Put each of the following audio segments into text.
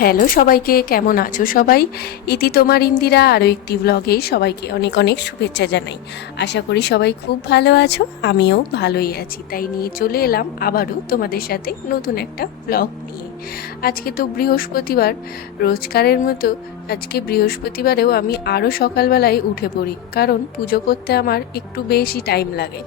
Hello সবাইকে, কেমন আছো সবাই? ইতি তোমার ইন্দিরা আরও একটি ব্লগে সবাইকে অনেক অনেক শুভেচ্ছা জানাই। আশা করি সবাই খুব ভালো আছো, আমিও ভালোই আছি। তাই নিয়ে চলে এলাম আবারও তোমাদের সাথে নতুন একটা ব্লগ নিয়ে। আজকে তো বৃহস্পতিবার, রোজকারের মতো আজকে বৃহস্পতিবারেও আমি আরও সকালবেলায় উঠে পড়ি, কারণ পুজো করতে আমার একটু বেশি টাইম লাগে।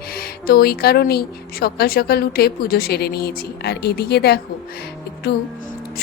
তো ওই কারণেই সকাল সকাল উঠে পুজো সেরে নিয়েছি। আর এদিকে দেখো, একটু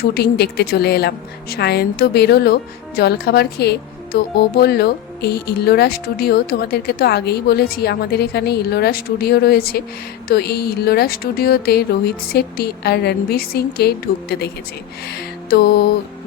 শুটিং দেখতে চলে এলাম। সায়ন তো বেরোলো জলখাবার খেয়ে, তো ও বলল এই ইল্লোরা স্টুডিও, তোমাদেরকে তো আগেই বলেছি আমাদের এখানে ইল্লোরা স্টুডিও রয়েছে। তো এই ইল্লোরা স্টুডিওতে রোহিত শেট্টি আর রণবীর সিংকে ঢুকতে দেখেছে। তো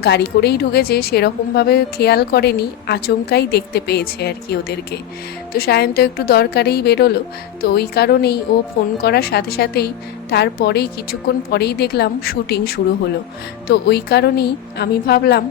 গাড়ি করেই ঢুকেছে, সেরকমভাবে খেয়াল করেনি, আচমকাই দেখতে পেয়েছে আর কি ওদেরকে। তো সায়ন তো একটু দরকারেই বেরোলো, তো ওই কারণেই ও ফোন করার সাথে সাথেই তারপরেই কিছুক্ষণ পরেই দেখলাম শুটিং শুরু হলো। তো ওই কারণেই আমি ভাবলাম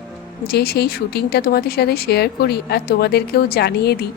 যে সেই শুটিংটা তোমাদের সাথে শেয়ার করি আর তোমাদেরকেও জানিয়ে দিই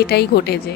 এটাই ঘটেছে।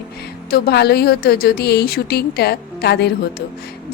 তো ভালোই হতো যদি এই শুটিংটা তাদের হতো,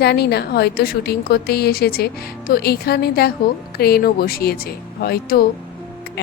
জানি না, হয়তো শুটিং করতেই এসেছে। তো এখানে দেখো ক্রেনও বসিয়েছে, হয়তো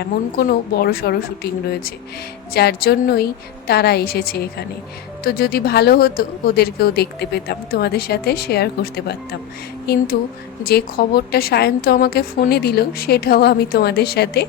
এমন কোনো বড় সড়ো শুটিং রয়েছে যার জন্যই তারা এসেছে এখানে। তো যদি ভালো হতো ওদেরকেও দেখতে পেতাম, তোমাদের সাথে শেয়ার করতে পারতাম। কিন্তু যে খবরটা সায়ন্ত আমাকে ফোনে দিল সেটাও আমি তোমাদের সাথে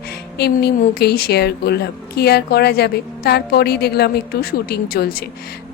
এমনি মুখেই শেয়ার করলাম, কি আর করা যাবে। তারপরেই দেখলাম একটু শুটিং চলছে,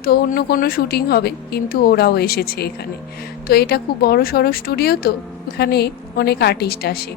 তো অন্য কোনো শুটিং হবে, কিন্তু ওরাও এসেছে এখানে। তো এটা খুব বড় সড়ো স্টুডিও, তো এখানে অনেক আর্টিস্ট আসে।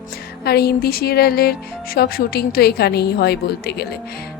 আর হিন্দি সিরিয়ালের সব শুটিং তো এখানেই হয় বলতে গেলে।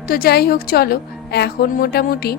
তো যাই হোক, চলো, এখন মোটামুটি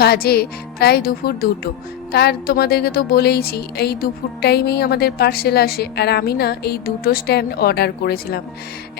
বাজে প্রায় দুপুর 2টো। তার তোমাদেরকে তো বলেইছি এই দুপুর টাইমেই আমাদের পার্সেল আসে। আর আমি না এই দুটো স্ট্যান্ড অর্ডার করেছিলাম,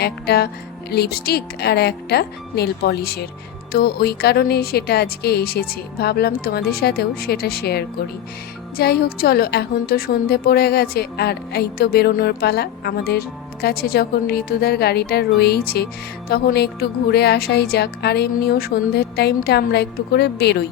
একটা লিপস্টিক আর একটা নেল পলিশের। তো ওই কারণে সেটা আজকে এসেছে, ভাবলাম তোমাদের সাথেও সেটা শেয়ার করি। যাই হোক, চলো, এখন তো সন্ধে পড়ে গেছে আর এই তো বেরোনোর পালা আমাদের। কাছে যখন ঋতুদার গাড়িটা রয়েইছে, তখন একটু ঘুরে আসাই যাক। আর এমনিও সন্ধ্যের টাইমটা আমরা একটু করে বেরোই,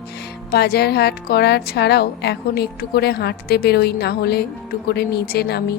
বাজার হাট করার ছাড়াও এখন একটু করে হাঁটতে বেরোই, না হলে একটু করে নিচে নামি,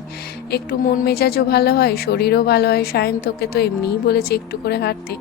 একটু মন মেজাজও ভালো হয়, শরীরও ভালো হয়। সায়ন্তকে তো এমনিই বলেছে একটু করে হাঁটতে।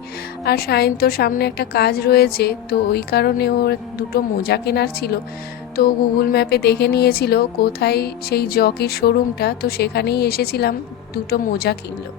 আর সায়ন্তর সামনে একটা কাজ রয়েছে, তো ওই কারণে ওর দুটো মোজা কেনার ছিল। তো গুগল ম্যাপে দেখে নিয়েছিল কোথায় সেই জকির শোরুমটা, তো সেখানেই এসেছিলাম, দুটো মোজা কিনলো।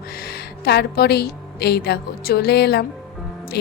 তারপরেই এই দেখো চলে এলাম,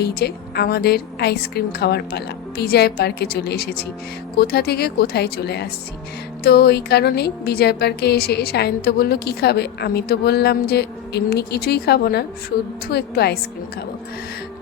এই যে আমাদের আইসক্রিম খাওয়ার পালা, বিজয় পার্কে চলে এসেছি। কোথা থেকে কোথায় চলে আসছি। তো ওই কারণেই বিজয় পার্কে এসে সায়ন্ত বলল কি খাবে, আমি তো বললাম যে এমনি কিছুই খাবো না, শুধু একটু আইসক্রিম খাবো।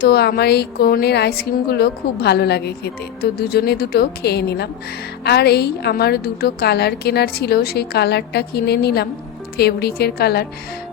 তো আমার এই কোনের আইসক্রিমগুলো খুব ভালো লাগে খেতে, তো দুজনে দুটো খেয়ে নিলাম। আর এই আমার দুটো কালার কেনার ছিল, সেই কালারটা কিনে নিলাম, ফেব্রিকের কালার।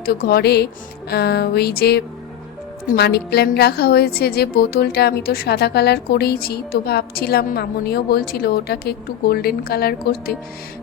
তো ঘরে ওই যে মানি প্ল্যান্ট রাখা হয়েছে যে বোতলটা, আমি তো সাদা কালার করেইছি, তো ভাবছিলাম, মামনিও বলছিল ওটাকে একটু গোল্ডেন কালার করতে,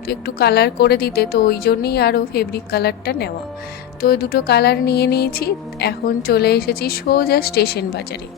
তো একটু কালার করে দিতে, তো ওই জন্যই আরও ফেব্রিক কালারটা নেওয়া। তো দুটো কালার নিয়ে নিয়েছি। এখন চলে এসেছি সোজা স্টেশন বাজারে।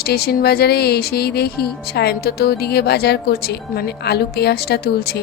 স্টেশন বাজারে এসেই দেখি সায়ন্ত তো ওদিকে বাজার করছে, মানে আলু পেঁয়াজটা তুলছে।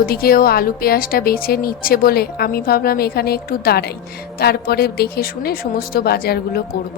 ওদিকে ও আলু পেঁয়াজটা বেছে নিচ্ছে বলে আমি ভাবলাম এখানে একটু দাঁড়াই, তারপরে দেখে শুনে সমস্ত বাজারগুলো করব।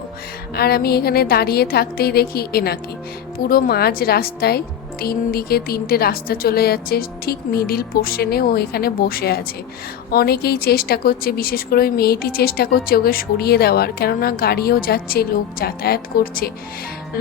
আর আমি এখানে দাঁড়িয়ে থাকতেই দেখি এনাকে পুরো মাঝ রাস্তায়, 3 দিকে 3টে রাস্তা চলে যাচ্ছে, ঠিক মিডিল পোর্শনে ও এখানে বসে আছে। অনেকেই চেষ্টা করছে, বিশেষ করে ওই মেয়েটি চেষ্টা করছে ওকে সরিয়ে দেওয়ার, কেননা গাড়িও যাচ্ছে, লোক যাতায়াত করছে,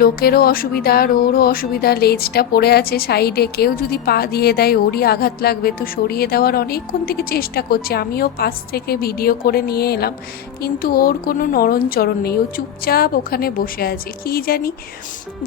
লোকেরও অসুবিধা আর ওরও অসুবিধা, লেজটা পড়ে আছে সাইডে, কেউ যদি পা দিয়ে দেয় ওরই আঘাত লাগবে। তো সরিয়ে দেওয়ার অনেকক্ষণ থেকে চেষ্টা করছে, আমিও পাশ থেকে ভিডিও করে নিয়ে এলাম, কিন্তু ওর কোনো নড়নচড়ন নেই, ও চুপচাপ ওখানে বসে আছে, কি জানি।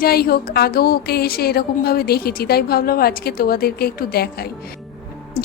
যাই হোক, আগেও ওকে এসে এরকমভাবে দেখেছি, তাই ভাবলাম আজকে তোমাদেরকে একটু দেখাই।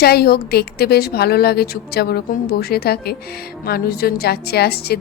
যাই হোক, দেখতে বেশ ভালো লাগে, চুপচাপ ওরকম বসে থাকে, মানুষজন যাচ্ছে আসছে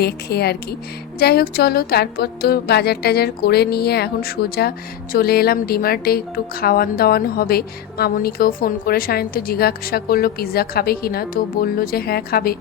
দেখে আর কি। যাই হোক, চলো, তারপর তো বাজার টাজার করে নিয়ে এখন সোজা চলে এলাম ডিমার্টে, একটু খাওয়ান দাওয়ান হবে। মামনিকেও ফোন করে সায়ন্ত জিজ্ঞাসা করলো পিৎজা খাবে কি না, তো বললো যে হ্যাঁ খাবে।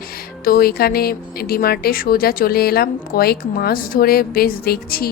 তো এখানে ডিমার্টে সোজা চলে এলাম, কয়েক মাস ধরে বেশ দেখছি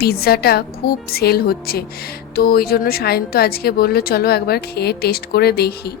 পিৎজাটা খুব সেল হচ্ছে। তো ওই জন্য সায়ন্ত আজকে বললো চলো একবার খেয়ে টেস্ট করে দেখি।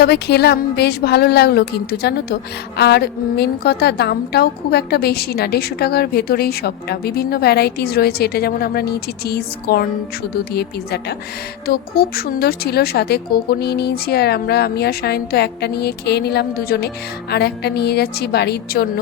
তবে খেলাম, বেশ ভালো লাগলো কিন্তু জানো তো। আর মেন কথা, দামটাও খুব একটা বেশি না, 150 টাকার ভেতরেই সবটা, বিভিন্ন ভ্যারাইটিস রয়েছে। এটা যেমন আমরা নিয়েছি চিজ কর্ন শুধু দিয়ে পিৎজাটা, তো খুব সুন্দর ছিল। সাথে কোকও নিয়ে নিয়েছি, আর আমি আর সায়ন তো একটা নিয়ে খেয়ে নিলাম দুজনে, আর একটা নিয়ে যাচ্ছি বাড়ির জন্য।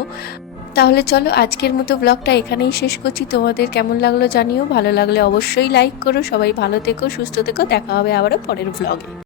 তাহলে চলো আজকের মতো ব্লগটা এখানেই শেষ করছি। তোমাদের কেমন লাগলো জানিও, ভালো লাগলে অবশ্যই লাইক করো। সবাই ভালো থেকো, সুস্থ থেকো, দেখা হবে আবারও পরের ব্লগে।